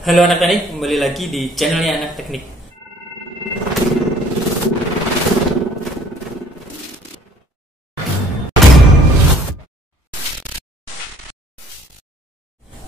Halo anak teknik, kembali lagi di channelnya Anak Teknik.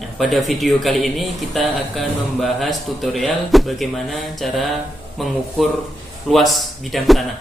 Nah, pada video kali ini kita akan membahas tutorial bagaimana cara mengukur luas bidang tanah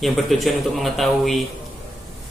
yang bertujuan untuk mengetahui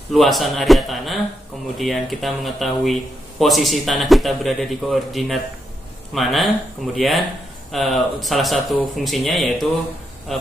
luasan area tanah, kemudian kita mengetahui posisi tanah kita berada di koordinat mana, kemudian salah satu fungsinya yaitu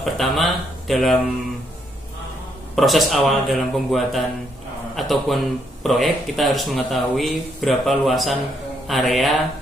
pertama dalam proses awal dalam pembuatan ataupun proyek kita harus mengetahui berapa luasan area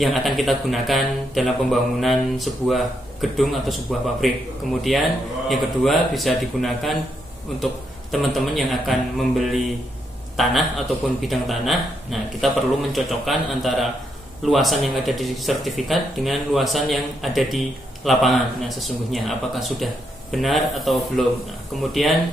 yang akan kita gunakan dalam pembangunan sebuah gedung atau sebuah pabrik. Kemudian yang kedua bisa digunakan untuk teman-teman yang akan membeli tanah ataupun bidang tanah. Nah, kita perlu mencocokkan antara luasan yang ada di sertifikat dengan luasan yang ada di lapangan. Nah, sesungguhnya apakah sudah benar atau belum. Nah, kemudian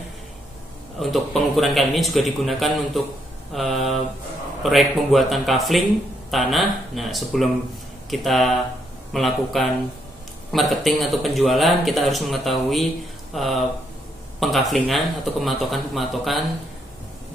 untuk pengukuran kali ini juga digunakan untuk proyek pembuatan kafling tanah. Nah, sebelum kita melakukan marketing atau penjualan, kita harus mengetahui pengkaflingan atau pematokan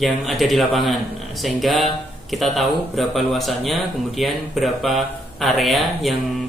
yang ada di lapangan. Nah, sehingga kita tahu berapa luasannya, kemudian berapa area yang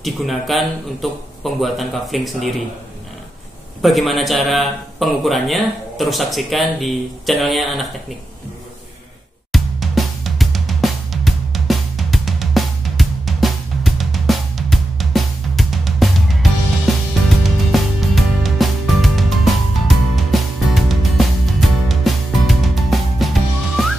digunakan untuk pembuatan kafling sendiri. Nah, bagaimana cara pengukurannya? Terus saksikan di channelnya Anak Teknik.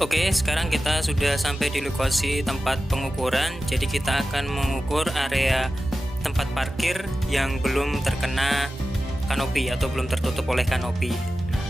Oke, sekarang kita sudah sampai di lokasi tempat pengukuran. Jadi kita akan mengukur area tempat parkir yang belum terkena kanopi atau belum tertutup oleh kanopi. Nah,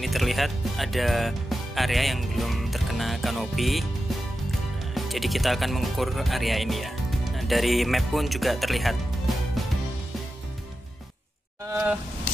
ini terlihat ada area yang belum terkena kanopi. Nah, jadi kita akan mengukur area ini ya. Nah, dari map pun juga terlihat.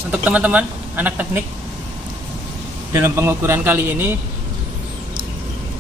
Untuk teman-teman anak teknik, dalam pengukuran kali ini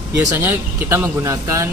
biasanya kita menggunakan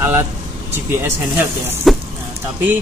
alat GPS handheld ya. Nah, tapi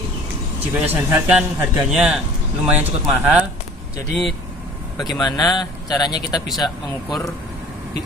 GPS handheld kan harganya lumayan cukup mahal. Jadi bagaimana caranya kita bisa mengukur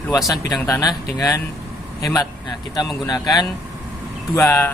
luasan bidang tanah dengan hemat? Nah, kita menggunakan dua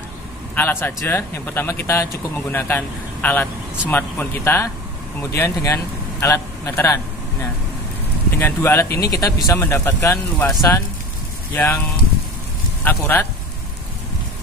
alat saja. Yang pertama kita cukup menggunakan alat smartphone kita, kemudian dengan alat meteran. Nah, dengan dua alat ini kita bisa mendapatkan luasan yang akurat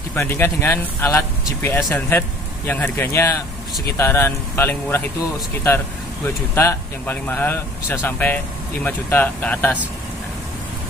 dibandingkan dengan alat GPS handheld yang harganya sekitaran paling murah itu sekitar 2 juta, yang paling mahal bisa sampai 5 juta ke atas.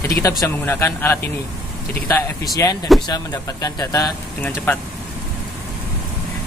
Jadi kita bisa menggunakan alat ini. Jadi kita efisien dan bisa mendapatkan data dengan cepat.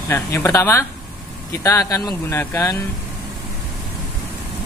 Nah, yang pertama kita akan menggunakan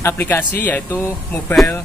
aplikasi yaitu Mobile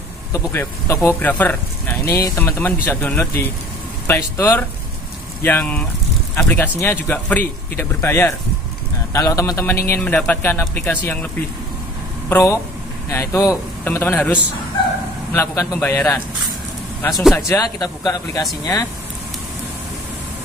Topographer. Nah, ini teman-teman bisa download di Play Store, yang aplikasinya juga free, tidak berbayar. Nah, kalau teman-teman ingin mendapatkan aplikasi yang lebih pro, nah itu teman-teman harus melakukan pembayaran. Langsung saja kita buka aplikasinya.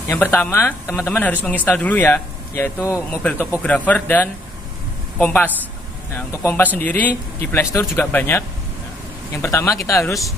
Yang pertama, teman-teman harus menginstal dulu ya, yaitu Mobile Topographer dan Kompas. Nah, untuk Kompas sendiri di Play Store juga banyak. Yang pertama kita harus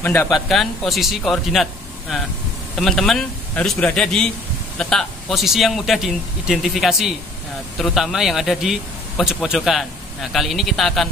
mendapatkan posisi koordinat. Nah, teman-teman harus berada di letak posisi yang mudah diidentifikasi, nah, terutama yang ada di pojok-pojokan. Nah, kali ini kita akan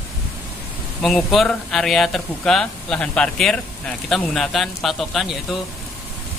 mengukur area terbuka lahan parkir. Nah, kita menggunakan patokan yaitu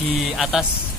di atas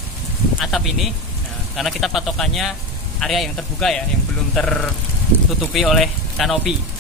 atap ini. Nah, karena kita patokannya area yang terbuka ya, yang belum tertutupi oleh kanopi.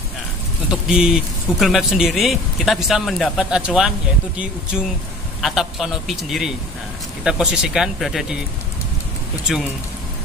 Untuk di Google Maps sendiri kita bisa mendapat acuan yaitu di ujung atap kanopi sendiri. Nah, kita posisikan berada di ujung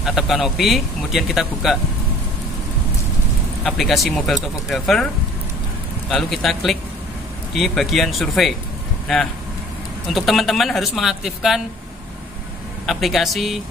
atap kanopi, kemudian kita buka aplikasi Mobile Topographer, lalu kita klik di bagian survei. Nah, untuk teman-teman harus mengaktifkan aplikasi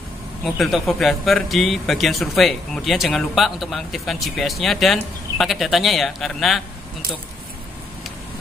Mobile Topographer di bagian survei. Kemudian jangan lupa untuk mengaktifkan GPS-nya dan paket datanya ya, karena untuk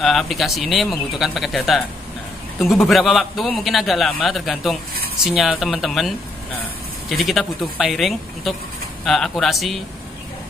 aplikasi ini membutuhkan paket data. Nah, tunggu beberapa waktu, mungkin agak lama tergantung sinyal teman-teman. Nah, jadi kita butuh pairing untuk akurasi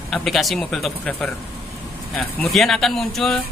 aplikasi Mobile Topographer. Nah, kemudian akan muncul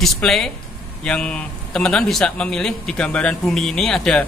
display yang teman-teman bisa memilih. Di gambaran bumi ini ada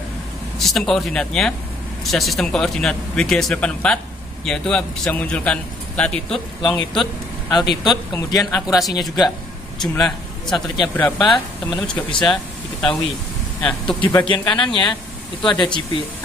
sistem koordinatnya, bisa sistem koordinat WGS 84, yaitu bisa munculkan latitude, longitude, altitude, kemudian akurasinya juga, jumlah satelitnya berapa, teman-teman juga bisa diketahui. Nah, untuk di bagian kanannya itu ada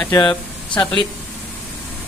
ada satelit.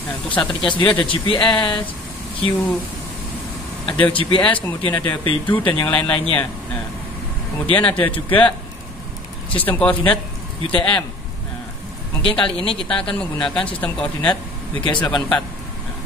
Nah, untuk satelitnya sendiri ada GPS, ada GPS, kemudian ada Beidou dan yang lain-lainnya. Nah, kemudian ada juga sistem koordinat UTM. Nah, mungkin kali ini kita akan menggunakan sistem koordinat WGS 84. Nah,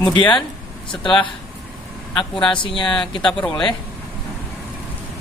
kemudian setelah akurasinya kita peroleh,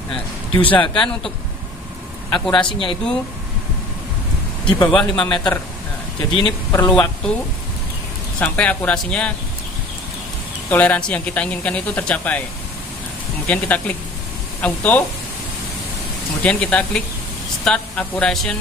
nah, diusahakan untuk akurasinya itu di bawah 5 meter. Nah, jadi ini perlu waktu sampai akurasinya, toleransi yang kita inginkan itu tercapai. Nah, kemudian kita klik auto, kemudian kita klik start accuracy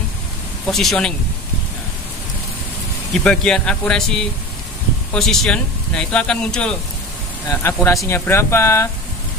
positioning. Nah, di bagian akurasi position, nah itu akan muncul akurasinya berapa.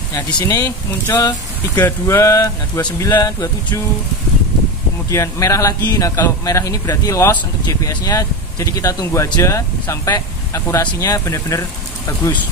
Nah, di sini muncul 32, nah 29, 27, kemudian merah lagi. Nah, kalau merah ini berarti loss untuk GPS-nya. Jadi kita tunggu aja sampai akurasinya benar-benar bagus.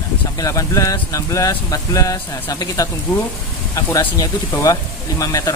Nah, sampai 18, 16, 14. Nah, sampai kita tunggu akurasinya itu di bawah 5 meter.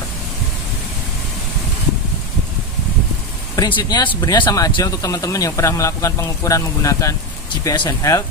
Prinsipnya sebenarnya sama aja untuk teman-teman yang pernah melakukan pengukuran menggunakan GPS handheld.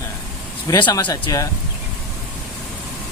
Nah, sebenarnya sama saja.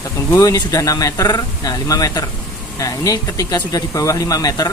Kita tunggu, ini sudah 6 meter, nah 5 meter. Nah, ini ketika sudah di bawah 5 meter,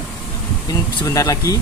ini sebentar lagi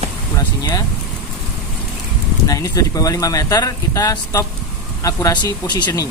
akurasinya. Nah, ini sudah di bawah 5 meter, kita stop akurasi positioning.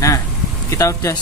Nah, kita udah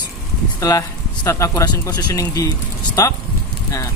setelah start akurasi positioning di stop. Nah,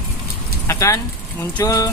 akan muncul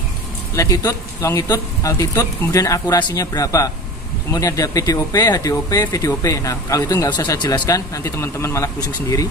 latitude, longitude, altitude, kemudian akurasinya berapa. Kemudian ada PDOP, HDOP, VDOP. Nah, kalau itu nggak usah saya jelaskan, nanti teman-teman malah pusing sendiri.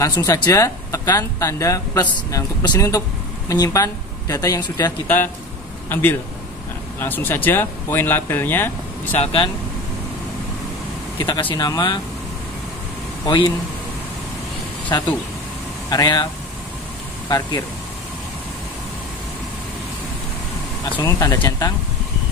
Langsung saja tekan tanda plus. Nah, untuk plus ini untuk menyimpan data yang sudah kita ambil. Nah, langsung saja poin labelnya, misalkan kita kasih nama poin 1, area parkir. Langsung tanda centang.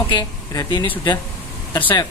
Oke, berarti ini sudah tersave.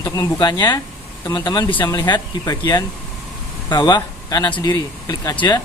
Untuk membukanya, teman-teman bisa melihat di bagian bawah kanan sendiri. Klik aja.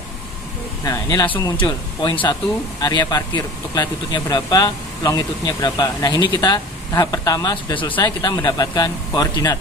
Nah, ini langsung muncul poin 1, area parkir. Untuk latitude-nya berapa, longitude-nya berapa. Nah, ini kita tahap pertama sudah selesai, kita mendapatkan koordinat.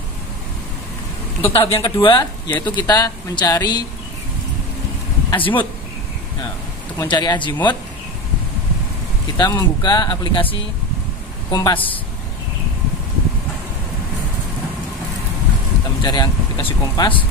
Untuk tahap yang kedua, yaitu kita mencari azimut. Nah, untuk mencari azimut, kita membuka aplikasi Kompas. Kita mencari aplikasi Kompas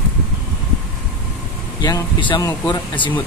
yang bisa mengukur azimut.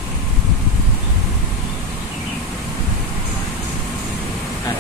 Nah,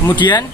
kemudian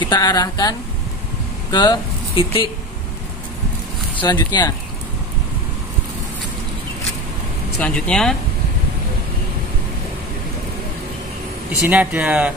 kita arahkan ke titik selanjutnya. Di sini ada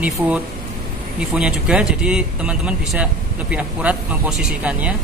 nivonya juga, jadi teman-teman bisa lebih akurat memposisikannya.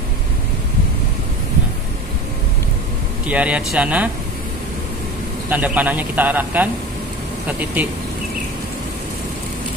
Di area di sana, tanda panahnya kita arahkan ke titik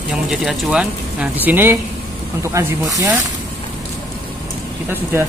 yang menjadi acuan. Nah, di sini untuk azimutnya kita sudah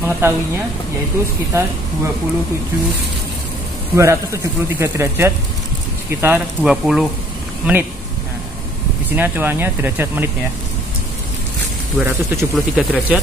mengetahuinya, yaitu sekitar 273 derajat, sekitar 20 menit. Nah, di sini acuannya derajat menit ya. 273 derajat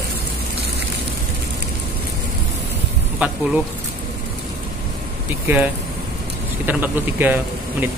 sekitar 43 menit.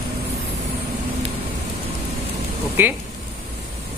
Oke.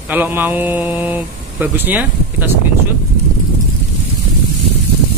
Kalau mau bagusnya kita screenshot.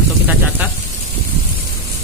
atau kita catat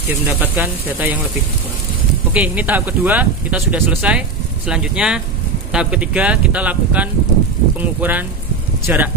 biar mendapatkan data yang lebih akurat. Oke, ini tahap kedua kita sudah selesai. Selanjutnya tahap ketiga kita lakukan pengukuran jarak.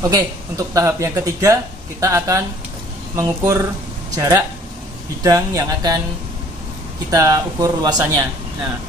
Oke, untuk tahap yang ketiga kita akan mengukur jarak bidang yang akan kita ukur luasannya. Nah,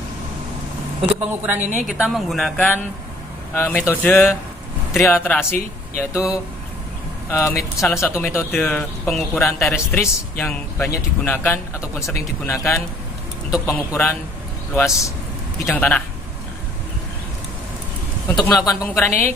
untuk pengukuran ini kita menggunakan metode trilaterasi, yaitu salah satu metode pengukuran terestris yang banyak digunakan ataupun sering digunakan untuk pengukuran luas bidang tanah. Untuk melakukan pengukuran ini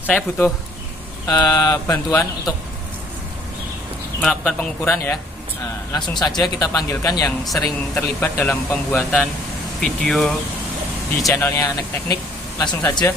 saya butuh bantuan untuk melakukan pengukuran ya. Langsung saja kita panggilkan yang sering terlibat dalam pembuatan video di channelnya Anek Teknik. Langsung saja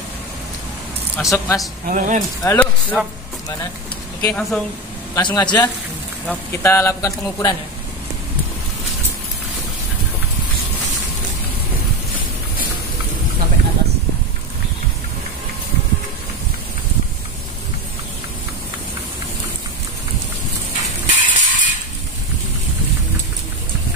masuk, Mas. Halo, men. Halo. Siap. Gimana? Oke. Langsung aja kita lakukan pengukuran ya. Sampai atas.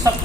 Stop.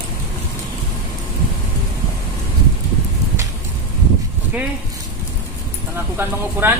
Oke, kita lakukan pengukuran.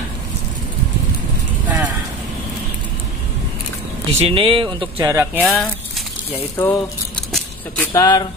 Nah, di sini untuk jaraknya yaitu sekitar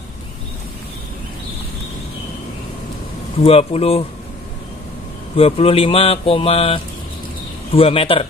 25,2 meter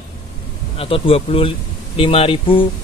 atau 25.200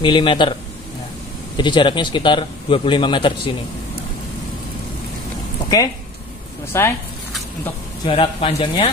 mm. Nah, jadi jaraknya sekitar 25 meter di sini. Oke, selesai. Untuk jarak panjangnya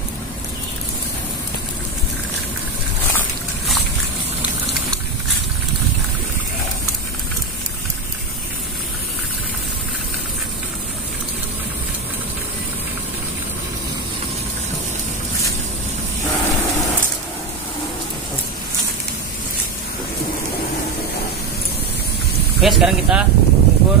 oke, sekarang kita ukur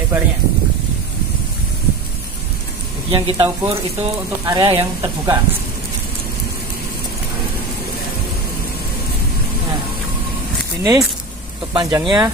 lebarnya. Jadi yang kita ukur itu untuk area yang terbuka. Nah, ini untuk panjangnya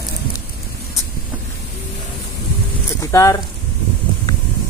sekitar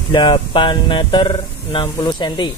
8 meter 60 cm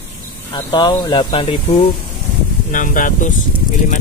atau 8.600 mm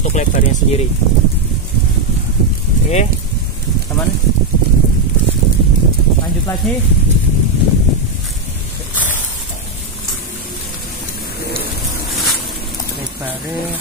untuk lebarnya sendiri. Oke, teman, lanjut lagi. Lebarnya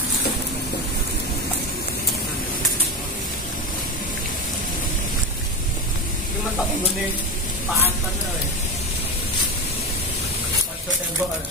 cuma tak nggone paantan ae. Pas tembok ae.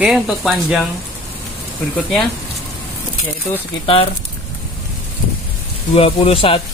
Oke, untuk panjang berikutnya yaitu sekitar 21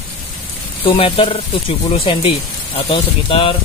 meter 70 cm atau sekitar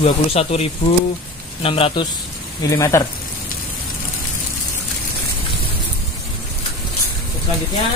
21.600 mm. Selanjutnya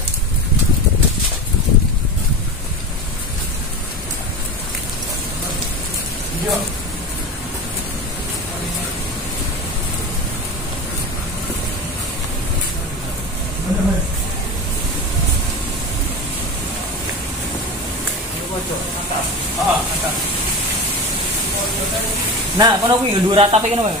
nah, kalau kuwi ndur ratape kene Mas.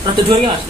Rata dua Mas.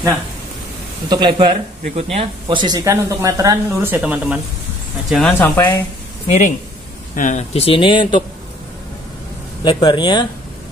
Nah, untuk lebar berikutnya posisikan untuk meteran lurus ya teman-teman. Nah, jangan sampai miring. Nah, di sini untuk lebarnya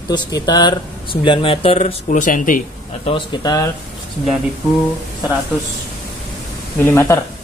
itu sekitar 9 meter 10 cm atau sekitar 9.100 mm.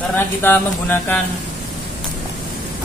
karena kita menggunakan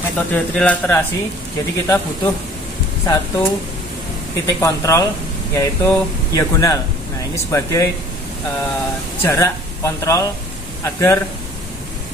metode trilaterasi, jadi kita butuh satu titik kontrol, yaitu diagonal. Nah, ini sebagai jarak kontrol agar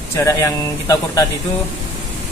jarak yang kita ukur tadi itu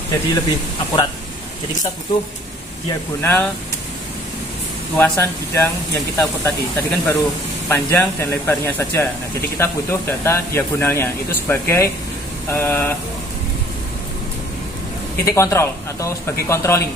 jadi lebih akurat. Jadi kita butuh diagonal luasan bidang yang kita ukur tadi. Tadi kan baru panjang dan lebarnya saja. Nah, jadi kita butuh data diagonalnya. Itu sebagai titik kontrol atau sebagai controlling.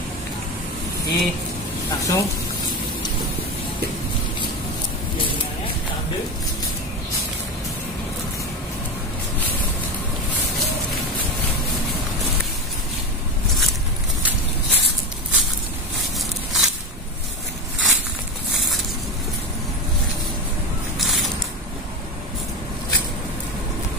Jadi langsung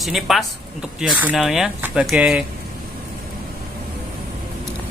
di sini pas untuk diagonalnya sebagai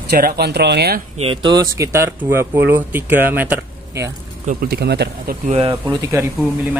jarak kontrolnya, yaitu sekitar 23 meter ya, 23 meter atau 23.000 mm.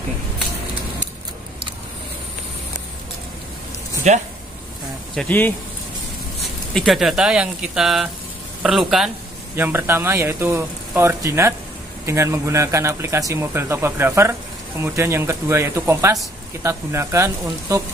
Oke. Sudah. Nah, jadi 3 data yang kita perlukan. Yang pertama yaitu koordinat dengan menggunakan aplikasi Mobile Topographer. Kemudian yang kedua yaitu kompas, kita gunakan untuk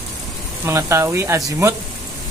mengetahui azimut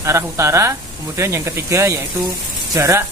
arah utara. Kemudian yang ketiga yaitu jarak,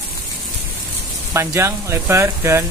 panjang, lebar, dan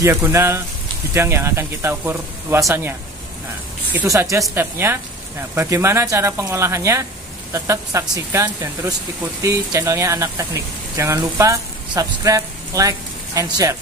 diagonal bidang yang akan kita ukur luasannya. Nah, itu saja stepnya. Nah, bagaimana cara pengolahannya? Tetap saksikan dan terus ikuti channelnya Anak Teknik. Jangan lupa subscribe, like, and share.